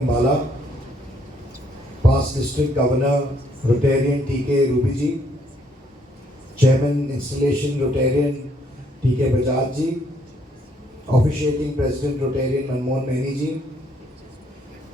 Mala, past district governor, Rotarian T.K. Ruby ji, chairman installation Rotarian T.K. Bajaj ji, officiating president Rotarian Manmohan Maini ji,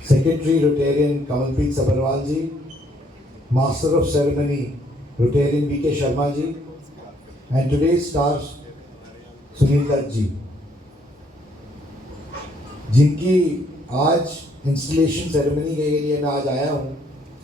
secretary Rotarian Kamalpreet Sabharwal ji, master of ceremony Rotarian V.K. Sharma ji, and today's stars Sunil Dutt ji, जिनकी आज installation ceremony के लिए मैं आज आया हूँ,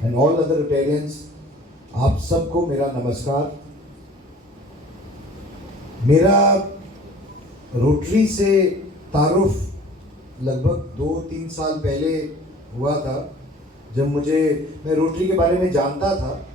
and all other Rotarians, आप सबको मेरा नमस्कार। मेरा रोटरी से तारुफ लगभग 2-3 साल पहले हुआ था, जब मैं रोटरी के बारे में जानता था,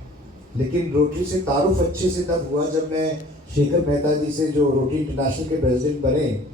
लेकिन रोटरी से तारुफ अच्छे से तब हुआ जब मैं शेखर मेहता जी से, जो रोटरी इंटरनेशनल के प्रेसिडेंट बने,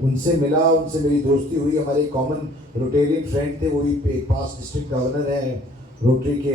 उनसे मिला, उनसे मेरी दोस्ती हुई। हमारे कॉमन रोटेरियन फ्रेंड थे, वही पास्ट डिस्ट्रिक्ट गवर्नर हैं रोटरी के,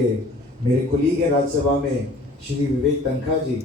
मेरे कोलीग हैं राज्यसभा में श्री विवेक तनखा जी,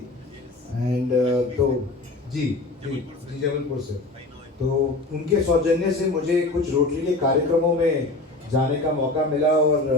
एंड तो जी जबलपुर से, तो उनके सौजन्य से मुझे कुछ रोटरी के कार्यक्रमों में जाने का मौका मिला, और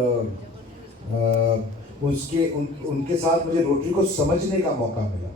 उनके साथ मुझे रोटरी को समझने का मौका मिला,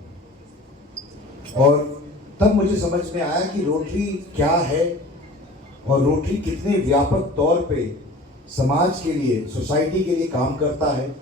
और तब मुझे समझ में आया कि रोटरी क्या है और रोटरी कितने व्यापक तौर पे समाज के लिए, सोसाइटी के लिए काम करता है।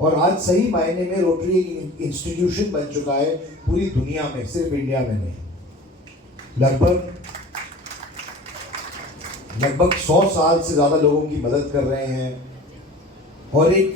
और आज सही मायने में रोटरी एक इंस्टीट्यूशन बन चुका है पूरी दुनिया में, सिर्फ इंडिया में नहीं। लगभग 100 साल से ज़्यादा लोगों की मदद कर रहे हैं, और एक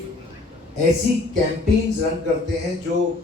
ऐसी कैंपेन्स रन करते हैं जो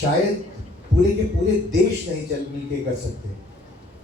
शायद पूरे के पूरे देश नहीं चल मिल के कर सकते,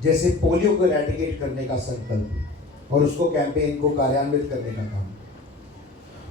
जैसे पोलियो को एरेडिकेट करने का संकल्प और उसको कैंपेन को कार्यान्वित करने का काम।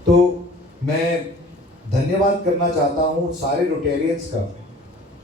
तो मैं धन्यवाद करना चाहता हूँ सारे रोटेरियंस का,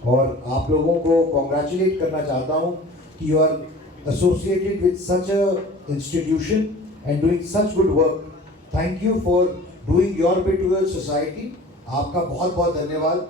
और आप लोगों को कॉन्ग्रेचुलेट करना चाहता हूँ कि you are associated with such a institution and doing such good work. Thank you for doing your bit towards society. आपका बहुत बहुत धन्यवाद।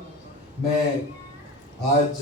मैं आज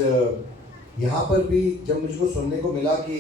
यहाँ पर भी जब मुझको सुनने को मिला कि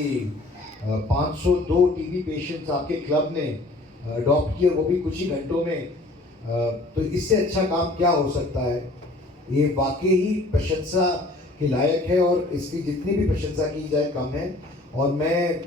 502 टीबी पेशेंट्स आपके क्लब ने अडॉप्ट किए, वो भी कुछ ही घंटों में, तो इससे अच्छा काम क्या हो सकता है। ये वाकई ही प्रशंसा के लायक है, और इसकी जितनी भी प्रशंसा की जाए कम है। और मैं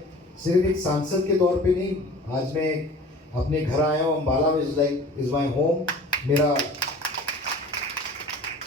सिर्फ एक सांसद के तौर पे नहीं, आज मैं अपने घर आया हूँ, अम्बाला में इज़ माई होम, मेरा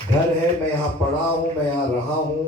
घर है, मैं यहाँ पढ़ा हूँ, मैं यहाँ रहा हूँ,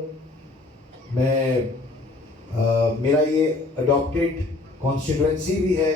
मेरा ये अडॉप्टेड कॉन्स्टिट्यूएंसी भी है।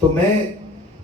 तो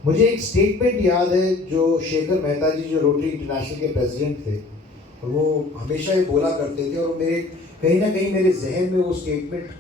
मुझे एक स्टेटमेंट याद है जो शेखर मेहता जी, जो रोटरी इंटरनेशनल के प्रेसिडेंट थे, और वो हमेशा ये बोला करते थे, और मेरे कहीं ना कहीं मेरे जहन में वो स्टेटमेंट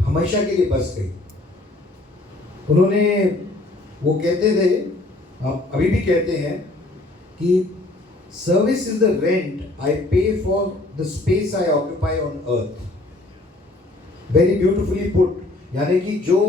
हमेशा के लिए बस गई। वो कहते थे, अभी भी कहते हैं कि service is the rent I pay for the space I occupy on earth. Very beautifully put, यानी कि जो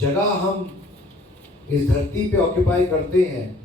जगह हम इस धरती पे ऑक्यूपाई करते हैं,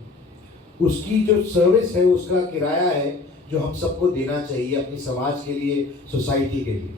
उसकी जो सर्विस है, उसका किराया है जो हम सबको देना चाहिए अपनी समाज के लिए, सोसाइटी के लिए।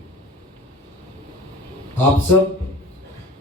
आप सब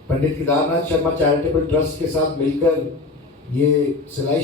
पंडित केदारनाथ शर्मा चैरिटेबल ट्रस्ट के साथ मिलकर ये सिलाई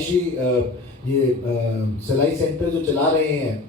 सेंटर जो चला रहे हैं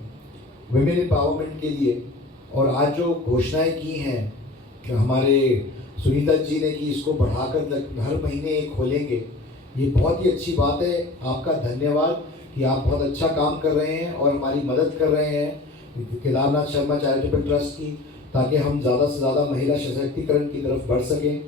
विमेन एम्पावरमेंट के लिए, और आज जो घोषणाएं की हैं कि हमारे सुनीता जी ने कि इसको बढ़ाकर हर महीने एक खोलेंगे, ये बहुत ही अच्छी बात है। आपका धन्यवाद कि आप बहुत अच्छा काम कर रहे हैं और हमारी मदद कर रहे हैं केदारनाथ शर्मा चैरिटेबल ट्रस्ट की, ताकि हम ज़्यादा से ज़्यादा महिला सशक्तिकरण की तरफ बढ़ सकें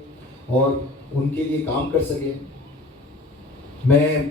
और उनके लिए काम कर सकें। मैं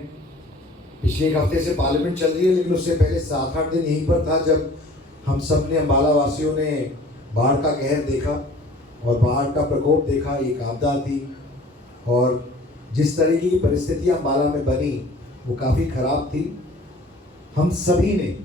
पिछले एक हफ्ते से पार्लियामेंट चल रही है, लेकिन उससे पहले 7-8 दिन यहीं पर था जब हम सब ने, अम्बाला वासियों ने बाढ़ का कहर देखा और बाढ़ का प्रकोप देखा। एक आपदा थी, और जिस तरीके की परिस्थितियाँ अम्बाला में बनी वो काफ़ी ख़राब थी। हम सभी ने,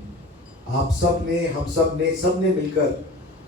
आप सब ने, हम सब ने मिलकर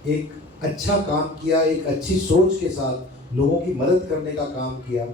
एक अच्छा काम किया, एक अच्छी सोच के साथ लोगों की मदद करने का काम किया।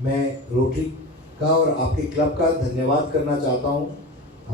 मैं रोटरी का और आपके क्लब का धन्यवाद करना चाहता हूँ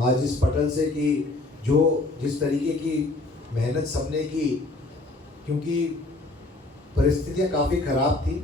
आज इस पटल से, कि जिस तरीके की मेहनत सबने की, क्योंकि परिस्थितियाँ काफ़ी ख़राब थी।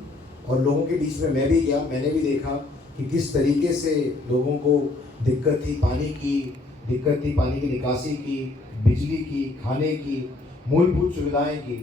और लोगों के बीच में मैं भी गया, मैंने भी देखा कि किस तरीके से लोगों को दिक्कत थी पानी की निकासी की, बिजली की, खाने की, मूलभूत सुविधाएं की,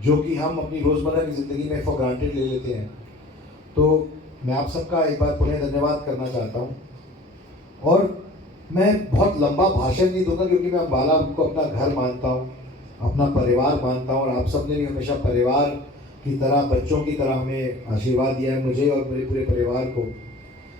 जो कि हम अपनी रोज़मर्रा की ज़िंदगी में फॉर ग्रांटेड ले लेते हैं। तो मैं आप सबका एक बार पुनः धन्यवाद करना चाहता हूँ। और मैं बहुत लंबा भाषण नहीं दूंगा, क्योंकि मैं अम्बाला को अपना घर मानता हूँ, अपना परिवार मानता हूँ, और आप सब ने भी हमेशा परिवार की तरह, बच्चों की तरह हमें आशीर्वाद दिया है, मुझे और मेरे पूरे परिवार को।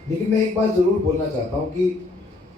लेकिन मैं एक बात ज़रूर बोलना चाहता हूँ कि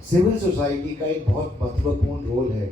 सिविल सोसाइटी का एक बहुत महत्वपूर्ण रोल है।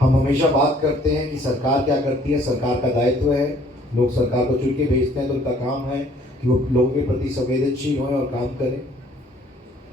हम हमेशा बात करते हैं कि सरकार क्या करती है, सरकार का दायित्व है, लोग सरकार को चुन के भेजते हैं, तो उनका काम है कि वो लोगों के प्रति संवेदनशील हों और काम करें।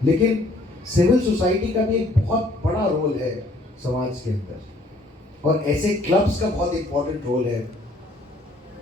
लेकिन सिविल सोसाइटी का भी एक बहुत बड़ा रोल है समाज के अंदर, और ऐसे क्लब्स का बहुत इम्पोर्टेंट रोल है,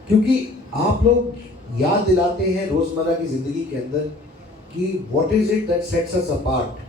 क्योंकि आप लोग याद दिलाते हैं रोज़मर्रा की ज़िंदगी के अंदर कि what is it that sets us apart.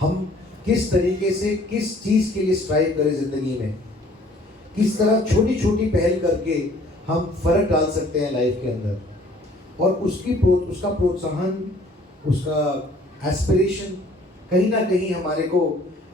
हम किस तरीके से किस चीज़ के लिए स्ट्राइव करें ज़िंदगी में, किस तरह छोटी छोटी पहल करके हम फ़र्क डाल सकते हैं लाइफ के अंदर, और उसका प्रोत्साहन, उसका एस्पिरेशन कहीं ना कहीं हमारे को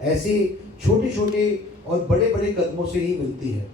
ऐसे छोटे छोटे और बड़े बड़े कदमों से ही मिलती है।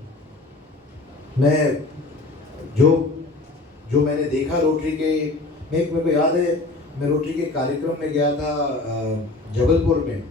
मैं जो मैंने देखा रोटरी के, मेरे को याद है, मैं रोटरी के कार्यक्रम में गया था जबलपुर में,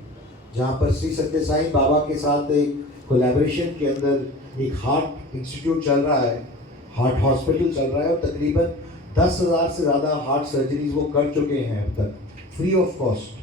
जहाँ पर श्री सत्य साईं बाबा के साथ एक कोलैबोरेशन के अंदर एक हार्ट इंस्टीट्यूट चल रहा है, हार्ट हॉस्पिटल चल रहा है, और तकरीबन 10,000 से ज़्यादा हार्ट सर्जरीज वो कर चुके हैं अब तक, फ्री ऑफ कॉस्ट।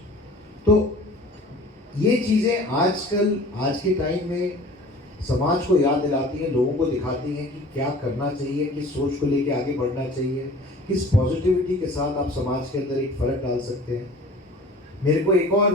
तो ये चीज़ें आजकल आज के टाइम में समाज को याद दिलाती हैं, लोगों को दिखाती हैं कि क्या करना चाहिए, किस सोच को लेके आगे बढ़ना चाहिए, किस पॉजिटिविटी के साथ आप समाज के अंदर एक फ़र्क डाल सकते हैं। मेरे को एक और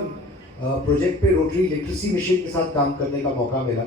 प्रोजेक्ट पे रोटरी लिटरेसी मिशन के साथ काम करने का मौका मिला।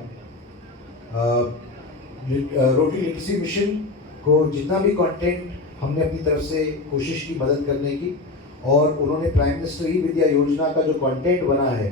रोटरी लिटरेसी मिशन को जितना भी कंटेंट हमने अपनी तरफ से कोशिश की मदद करने की, और उन्होंने प्राइम मिनिस्टर ई विद्या योजना का जो कंटेंट बना है,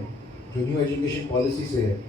जो न्यू एजुकेशन पॉलिसी से है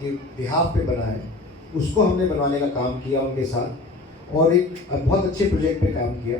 के बिहाफ पे बना है, उसको हमने बनवाने का काम किया उनके साथ, और एक बहुत अच्छे प्रोजेक्ट पे काम किया।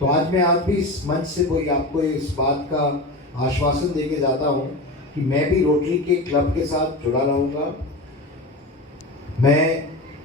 तो आज मैं भी इस मंच से कोई आपको इस बात का आश्वासन देके जाता हूँ कि मैं भी रोटरी के क्लब के साथ जुड़ा रहूँगा। मैं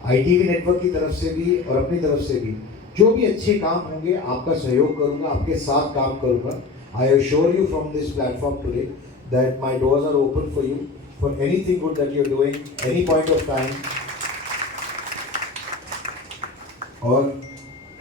ITV नेटवर्क की तरफ से भी और अपनी तरफ से भी जो भी अच्छे काम होंगे आपका सहयोग करूँगा, आपके साथ काम करूँगा। I assure you from this platform today that my doors are open for you for anything good that you're doing, any point of time। और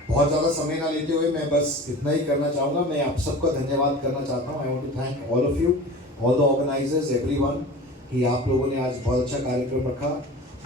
बहुत ज़्यादा समय ना लेते हुए मैं बस इतना ही करना चाहूँगा। मैं आप सबका धन्यवाद करना चाहता हूँ। I want to thank all of you, all the organisers, everyone, कि आप लोगों ने आज बहुत अच्छा कार्यक्रम रखा।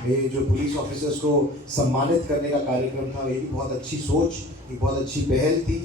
ये जो पुलिस ऑफिसर्स को सम्मानित करने का कार्यक्रम था, ये भी बहुत अच्छी सोच, एक बहुत अच्छी पहल थी।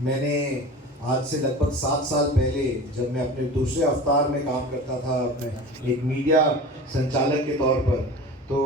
मैंने आज से लगभग 7 साल पहले, जब मैं अपने दूसरे अवतार में काम करता था, मैं एक मीडिया संचालक के तौर पर, तो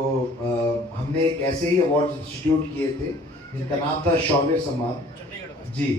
हमने एक ऐसे ही अवार्ड इंस्टीट्यूट किए थे जिनका नाम था शौर्य सम्मान जी।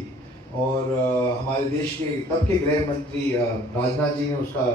और हमारे देश के तब के गृह मंत्री राजनाथ जी ने उसका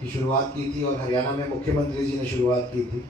की शुरुआत की थी, और हरियाणा में मुख्यमंत्री जी ने शुरुआत की थी।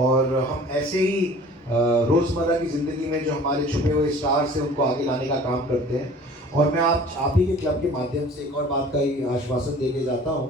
और हम ऐसे ही रोज़मर्रा की ज़िंदगी में जो हमारे छुपे हुए स्टार्स हैं उनको आगे लाने का काम करते हैं। और मैं आप ही के क्लब के माध्यम से एक और बात का ही आश्वासन देके जाता हूँ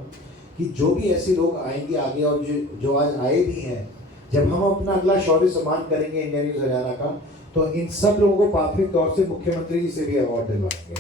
कि जो भी ऐसे लोग आएंगे आगे, और जो आज आए भी हैं, जब हम अपना अगला शौर्य सम्मान करेंगे इंडिया न्यूज़ हरियाणा का, तो इन सब लोगों को प्राथमिक तौर से मुख्यमंत्री जी से भी अवार्ड दिलवाएंगे।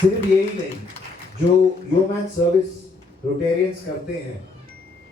सिर्फ यही नहीं, जो ह्यूमन सर्विस रोटेरियंस करते हैं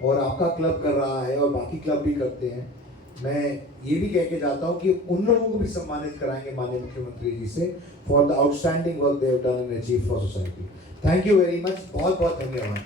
और आपका क्लब कर रहा है और बाकी क्लब भी करते हैं, मैं ये भी कह के जाता हूँ कि उन लोगों को भी सम्मानित कराएंगे माननीय मुख्यमंत्री जी से for the outstanding work they have done and achieved for society. Thank you very much, बहुत बहुत धन्यवाद।